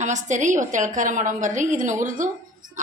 ನಮಸ್ತೆ ರೀ. ಇವತ್ತು ಎಳ್ಕಾರ ಮಾಡೋಣ ಬರ್ರಿ. ಇದನ್ನು ಹುರಿದು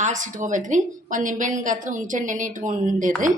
ಆರಿಸಿಟ್ಕೋಬೇಕ್ರಿ. ಒಂದು ನಿಂಬೆಹಣ್ಣು ಗಾತ್ರ ಹುಂಚೆಹಣ್ಣು ನೆನೆ ಇಟ್ಕೊಂಡಿರ್ರಿ.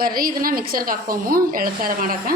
ಬರ್ರಿ ಇದನ್ನು ಮಿಕ್ಸರ್ಗೆ ಹಾಕೋಮು. ಎಳ್ಕಾರ ಮಾಡೋಕೆ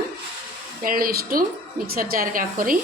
ಎಳ್ಳು ಇಷ್ಟು ಮಿಕ್ಸರ್ ಜಾರಿಗೆ ಹಾಕೋರಿ.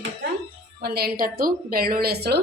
ಇದಕ್ಕೆ ಒಂದು 8-10 ಬೆಳ್ಳುಳ್ಳಿ ಹೆಸರು,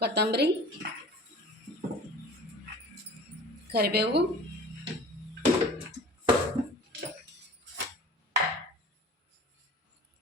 ಕೊತ್ತಂಬರಿ, ಕರಿಬೇವು,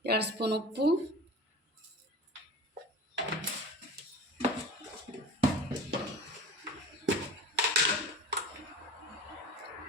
ಎರಡು ಸ್ಪೂನ್ ಉಪ್ಪು,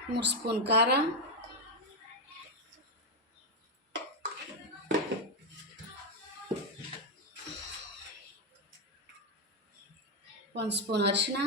ಮೂರು ಸ್ಪೂನ್ ಖಾರ, ಒಂದು ಸ್ಪೂನ್ ಅರಿಶಿನ,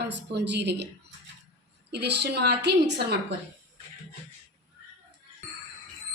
ಒಂದು ಸ್ಪೂನ್ ಜೀರಿಗೆ. ಇದಿಷ್ಟನ್ನು ಹಾಕಿ ಮಿಕ್ಸರ್ ಮಾಡ್ಕೊರಿ.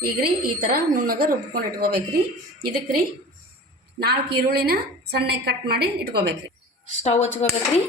ಈಗ ರೀ ಈ ಥರ ನುಣ್ಣಗೆ ರುಬ್ಕೊಂಡು ಇಟ್ಕೋಬೇಕ್ರಿ. ಇದಕ್ಕೆ ರೀ 4 ಈರುಳ್ಳಿನ ಸಣ್ಣಗೆ ಕಟ್ ಮಾಡಿ ಇಟ್ಕೋಬೇಕ್ರಿ. ಸ್ಟವ್ ಹಚ್ಕೋಬೇಕ್ರಿ.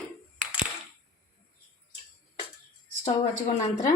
ಸ್ಟವ್ ಹಚ್ಕೊಂಡ ನಂತರ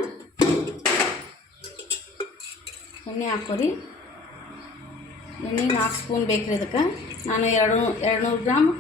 ಎಣ್ಣೆ ಹಾಕೋರಿ. ಎಣ್ಣೆ 4 ಸ್ಪೂನ್ ಬೇಕ್ರಿ. ಇದಕ್ಕೆ ನಾನು 200 ಗ್ರಾಮ್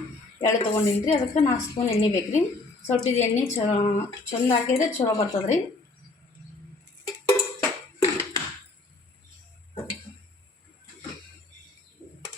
ಎಳ್ಳು ತೊಗೊಂಡಿನಿ ರೀ. ಅದಕ್ಕೆ 4 ಸ್ಪೂನ್ ಎಣ್ಣೆ ಬೇಕ್ರಿ. ಸ್ವಲ್ಪ ಇದು ಎಣ್ಣೆ ಚಂದ ಹಾಕಿದ್ರೆ ಚಲೋ ಬರ್ತದೆ ರೀ.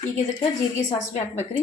ಈಗ ಇದಕ್ಕೆ ಜೀರಿಗೆ ಸಾಸಿವೆ ಹಾಕ್ಬೇಕ್ರಿ.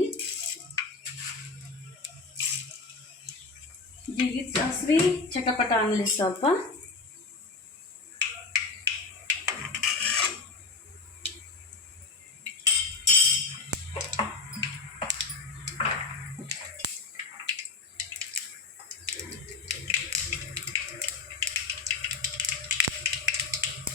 ಜೀರಿಗೆ ಸಾಸಿವೆ ಚಟಪಟ ಅನ್ನಲಿ ಸ್ವಲ್ಪ.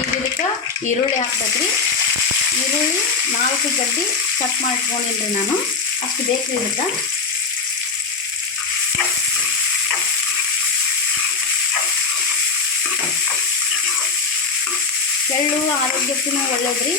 ಈಗ ಇದಕ್ಕೆ ಈರುಳ್ಳಿ ಹಾಕ್ಬೇಕ್ರಿ. ಈರುಳ್ಳಿ 4 ಗಡ್ಡೆ ಕಟ್ ಮಾಡ್ಕೊಂಡಿನಿ ನಾನು. ಅಷ್ಟು ಬೇಕ್ರಿ ಇದಕ್ಕೆ. ಎಳ್ಳು ಆರೋಗ್ಯಕ್ಕೂ ಒಳ್ಳೇದ್ರಿ.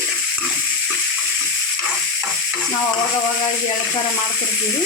ನಾವು ಅವಾಗವಾಗ ಎಳ್ಕಾರ ಮಾಡ್ತಿರ್ತೀವಿ.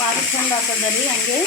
ಭಾರಿ ಚಂದ ಆಗ್ತದೆ ರೀ. ಹಂಗೆ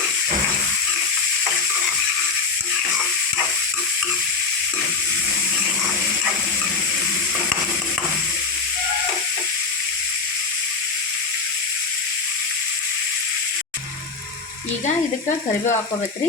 ಈಗ ಇದಕ್ಕೆ ಕರಿಬೇವು ಹಾಕ್ಕೋಬೇಕ್ರಿ.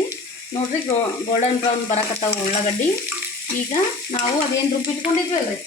ನೋಡಿರಿ ಗೋಲ್ಡನ್ ಬ್ರೌನ್ ಬರಕತ್ತಾವ ಉಳ್ಳಾಗಡ್ಡಿ. ಈಗ ನಾವು ಅದೇನು ರುಬ್ಬಿಟ್ಕೊಂಡಿದ್ವಲ್ರಿ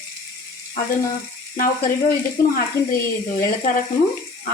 ಅದನ್ನು ನಾವು ಕರಿಬೇವು ಇದಕ್ಕೂ ಹಾಕಿನ್ರಿ. ಇದು ಎಳ್ಕಾರಕ್ಕೂ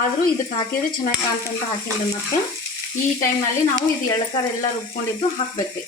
ಆದರೂ ಇದಕ್ಕೆ ಹಾಕಿದ್ರೆ ಚೆನ್ನಾಗಿ ಕಾಣ್ತಂತ ಹಾಕಿನ್ರಿ. ಮತ್ತು ಈ ಟೈಮ್ನಲ್ಲಿ ನಾವು ಇದು ಎಳ್ಕಾರ ಎಲ್ಲ ರುಬ್ಕೊಂಡಿದ್ದು ಹಾಕಬೇಕ್ರಿ.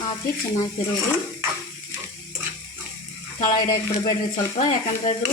ಹಾಕಿ ಚೆನ್ನಾಗಿ ತಿರುಗಿ ತಳ ಹಿಡಿಯೋಕೆ ಬಿಡಬೇಡ್ರಿ ಸ್ವಲ್ಪ. ಯಾಕಂದರೆ ಅದು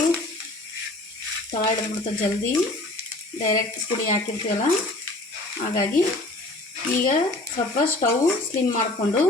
ತಳ ಹಿಡಿದ್ಬಿಡ್ತದೆ ಜಲ್ದಿ. ಡೈರೆಕ್ಟ್ ಪುಡಿ ಹಾಕಿರ್ತೀವಲ್ಲ, ಹಾಗಾಗಿ ಈಗ ಸ್ವಲ್ಪ ಸ್ಟವ್ ಸ್ಲಿಮ್ ಮಾಡಿಕೊಂಡು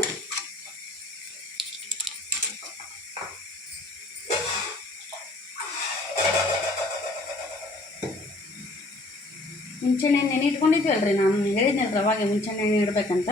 ಹುಂಚೆಹಣ್ಣು ನೆನೆ ಇಟ್ಕೊಂಡಿದ್ವಲ್ರಿ. ನಾನು ಹೇಳಿದ್ನಲ್ರಿ ಅವಾಗ ಹುಂಚೆಹಣ್ಣು ಇಡಬೇಕಂತ.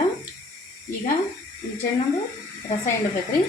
ಈಗ ಹುಂಚೆಹಣ್ಣು ರಸ ಹಿಂಡಬೇಕ್ರಿ.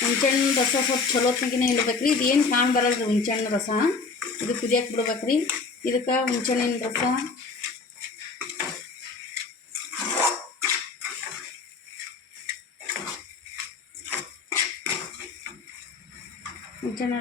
ಹುಂಚೆಹಣ್ಣು ರಸ ಸ್ವಲ್ಪ ಚಲೋ ಹೊತ್ತಿಗೆ ಇಡ್ಬೇಕ್ರಿ. ಇದು ಏನು ಕಾಣ್ ಬರಲ್ರಿ ಹುಂಚೆಹಣ್ಣು ರಸ. ಇದು ಕುದಿಯಕ್ಕೆ ಬಿಡ್ಬೇಕ್ರಿ. ಇದಕ್ಕೆ ಹುಂಚೆಹಣ್ಣಿನ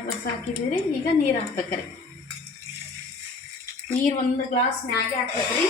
ರಸ ಹಾಕಿದ್ದೀರಿ. ಈಗ ನೀರು ಹಾಕ್ಬೇಕ್ರಿ. ನೀರು 1 ಗ್ಲಾಸ್ ಮ್ಯಾಗೆ ಹಾಕ್ಬೇಕ್ರಿ.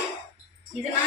ಇದನ್ನು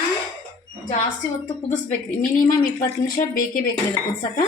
ಜಾಸ್ತಿ ಹೊತ್ತು ಕುದಿಸ್ಬೇಕ್ರಿ. ಮಿನಿಮಮ್ 20 ನಿಮಿಷ ಬೇಕೇ ಬೇಕ್ರಿ ಇದು ಕುದಿಸೋಕೆ.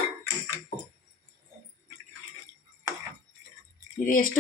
ಇದು ಎಷ್ಟು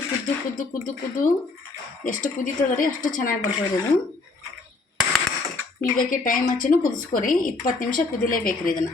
ಕುದ್ದು ಎಷ್ಟು ಕುದೀತದ ರೀ ಅಷ್ಟು ಚೆನ್ನಾಗಿ ಬರ್ತದೆ ಇದು. ನೀವು ಬೇಕೇ ಟೈಮ್ ಹಚ್ಚಿನೂ ಕುದಿಸ್ಕೊರಿ. 20 ನಿಮಿಷ ಕುದಿಲೇಬೇಕು ರೀ ಇದನ್ನು.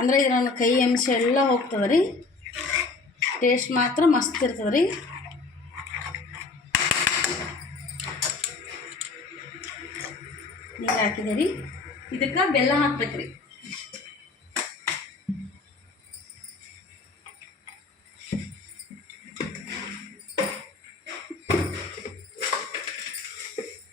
ಅಂದರೆ ಇದರ ಕೈ ಅಂಶ ಎಲ್ಲ ಹೋಗ್ತದೆ ರೀ. ಟೇಸ್ಟ್ ಮಾತ್ರ ಮಸ್ತ್ ಇರ್ತದೆ ರೀ. ನೀರು ಹಾಕಿದೆ ರೀ. ಇದಕ್ಕೆ ಬೆಲ್ಲ ಹಾಕ್ಬೇಕು ರೀ.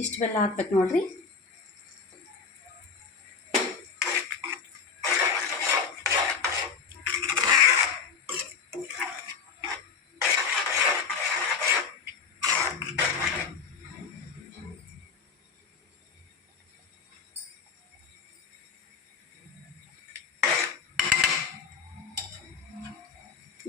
ಇಷ್ಟು ಬೆಲ್ಲ ಹಾಕ್ಬೇಕು ನೋಡಿರಿ.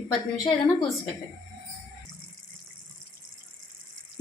ಇಪ್ಪತ್ತು ನಿಮಿಷ ಇದನ್ನು ಕುದಿಸ್ಬೇಕು.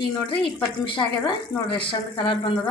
ಈಗ ನೋಡಿರಿ 20 ನಿಮಿಷ ಆಗ್ಯದ ನೋಡಿರಿ. ಎಷ್ಟೊಂದು ಕಲರ್ ಬಂದದ.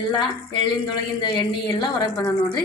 ಎಲ್ಲ ಎಳ್ಳಿಂದೊಳಗಿಂದ ಎಣ್ಣೆ ಎಲ್ಲ ಹೊರಗೆ ಬಂದದ ನೋಡಿರಿ.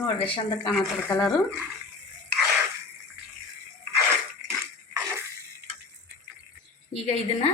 ನೋಡಿರಿ ಎಷ್ಟು ಚಂದ ಕಾಣತ್ತದ ಕಲರು. ಈಗ ಇದನ್ನು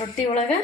ರೊಟ್ಟಿ ಒಳಗೆ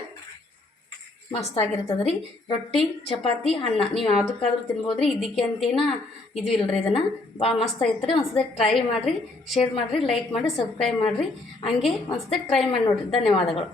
ಮಸ್ತಾಗಿರ್ತದೆ ರೀ. ರೊಟ್ಟಿ, ಚಪಾತಿ, ಅನ್ನ ನೀವು ಯಾವುದಕ್ಕಾದ್ರೂ ತಿನ್ಬೋದು ರೀ. ಇದಕ್ಕೆ ಅಂತೇನ ಇದು ಇಲ್ಲ ರೀ. ಇದನ್ನು ಭಾಳ ಮಸ್ತ್ ಐತ್ರಿ. ಒಂದ್ಸತಿ ಟ್ರೈ ಮಾಡಿರಿ, ಶೇರ್ ಮಾಡಿರಿ, ಲೈಕ್ ಮಾಡಿ, ಸಬ್ಸ್ಕ್ರೈಬ್ ಮಾಡಿರಿ. ಹಂಗೆ ಒಂದ್ಸತಿ ಟ್ರೈ ಮಾಡಿ ನೋಡಿರಿ. ಧನ್ಯವಾದಗಳು.